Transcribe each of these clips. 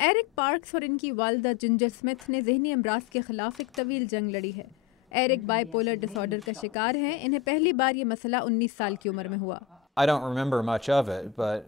Eric parks اور ان کی والدہ جنجر سمتھ نے ذہنی امراض کے خلاف ایک طویل جنگ لڑی ہے۔ Eric bipolar disorder کا شکار ہیں۔ انہیں پہلی بار یہ مسئلہ 19 سال کی عمر میں ہوا۔ I don't remember much of it, but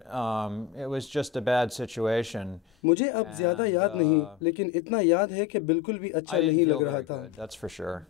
it was just a bad situation. مجھے اب زیادہ یاد نہیں، لیکن اتنا یاد ہے کہ بالکل بھی اچھا نہیں لگ رہا تھا۔ That's for sure.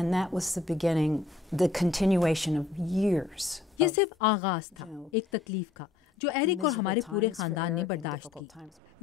And that was the beginning, the continuation of years. یہ صرف آغاز تھا ایک تکلیف کا جو ایرک اور ہمارے پورے خاندان نے برداشت کی۔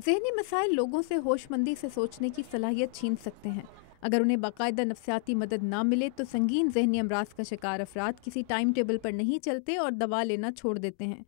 ذہنی مسائل لوگوں سے ہوش مندی سے سوچنے کی صلاحیت چھین سکتے ہیں۔ اگر انہیں باقاعدہ نفسیاتی مدد نہ ملے تو سنگین ذہنی امراض کا شکار افراد کسی ٹائم ٹیبل پر نہیں چلتے اور دوا لینا چھوڑ دیتے ہیں۔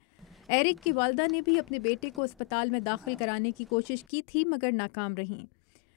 ایرک کی والدہ نے بھی اپنے بیٹے کو اسپتال میں داخل کرانے کی کوشش کی تھی مگر ناکام رہیں۔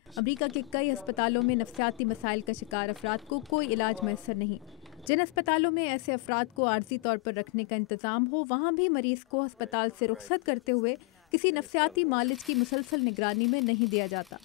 امریکہ کے کئی اسپتالوں میں نفسیاتی مسائل کا شکار افراد کو کوئی علاج میسر نہیں۔ جن اسپتالوں میں ایسے افراد کو عارضی طور پر رکھنے کا انتظام ہو وہاں بھی مریض کو اسپتال سے رخصت کرتے ہوئے کسی نفسیاتی معالج کی مسلسل نگرانی میں نہیں دیا جاتا۔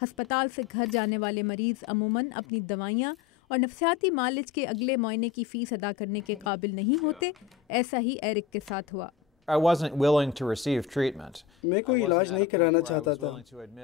ہسپتال سے گھر جانے والے مریض عموماً اپنی دوائیاں اور نفسیاتی معالج کے اگلے معائنے کی فیس ادا کرنے کے قابل نہیں ہوتے۔ ایسا ہی ایرک کے ساتھ ہوا۔ I wasn't willing to receive treatment. میں کوئی علاج نہیں کرانا چاہتا تھا۔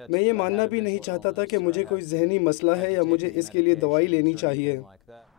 میں یہ ماننا بھی نہیں چاہتا تھا کہ مجھے کوئی ذہنی مسئلہ ہے یا مجھے اس کے لیے دوائی لینی چاہیے۔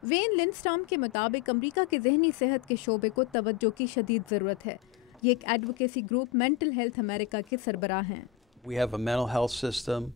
وین لنسٹام کے مطابق امریکہ کے ذہنی صحت کے شعبے کو توجہ کی شدید ضرورت ہے۔ یہ ایک ایڈوکیسی گروپ مینٹل ہیلتھ امریکہ کے سربراہ ہیں۔ We have a mental health system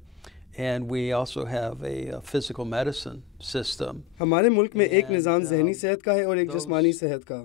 and we also have a physical medicine system. ہمارے ملک میں ایک نظام ذہنی صحت کا ہے اور ایک جسمانی صحت کا۔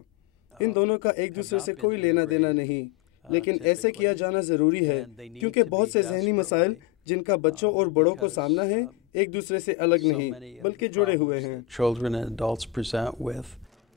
ان دونوں کا ایک دوسرے سے کوئی لینا دینا نہیں، لیکن ایسے کیا جانا ضروری ہے کیونکہ بہت سے ذہنی مسائل جن کا بچوں اور بڑوں کو سامنا ہے ایک دوسرے سے الگ نہیں بلکہ جڑے ہوئے ہیں۔ Children and adults present with.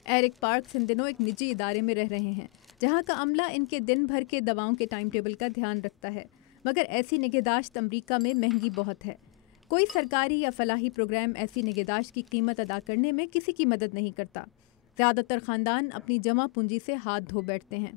Eric Parks ان دنوں ایک نجی ادارے میں رہ رہے ہیں جہاں کا عملہ ان کے دن بھر کے دواؤں کے ٹائم ٹیبل کا دھیان رکھتا ہے، مگر ایسی نگہداشت امریکہ میں مہنگی بہت ہے۔ کوئی سرکاری یا فلاحی پروگرام ایسی نگہداشت کی قیمت ادا کرنے میں کسی کی مدد نہیں کرتا۔ زیادہ تر خاندان اپنی جمع پونجی سے ہاتھ دھو بیٹھتے ہیں۔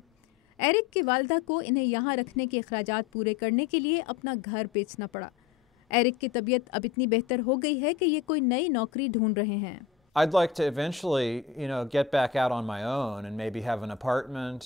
ایرک کی والدہ کو انہیں یہاں رکھنے کے اخراجات پورے کرنے کے لیے اپنا گھر بیچنا پڑا۔ ایرک کی طبیعت اب اتنی بہتر ہو گئی ہے کہ یہ کوئی نئی نوکری ڈھونڈ رہے ہیں۔ I'd like to eventually, get back out on my own and maybe have an apartment,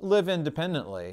live independently.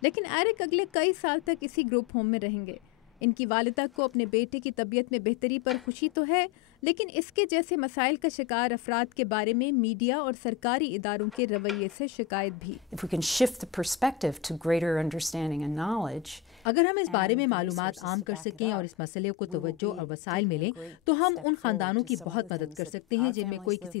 لیکن ایرک اگلے کئی سال تک اسی گروپ ہوم میں رہیں گے۔ ان کی والدہ کو اپنے بیٹے کی طبیعت میں بہتری پر خوشی تو ہے، لیکن اس کے جیسے مسائل کا شکار افراد کے بارے میں میڈیا اور سرکاری اداروں کے رویے سے شکایت بھی۔ If we can shift the perspective to greater understanding and knowledge. اگر ہم اس بارے میں معلومات عام کر سکیں اور اس مسئلے کو توجہ اور وسائل ملیں تو ہم ان خاندانوں کی بہت مدد کر سکتے ہیں جن میں کوئی کسی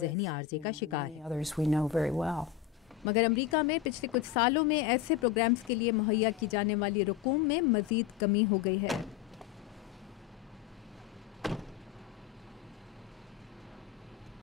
ذہنی عارضے کا شکار ہے۔ Others we know very well. مگر امریکہ میں پچھلے کچھ سالوں میں ایسے پروگرامز کے لیے مہیا کی جانے والی رقوم میں مزید کمی ہو گئی ہے۔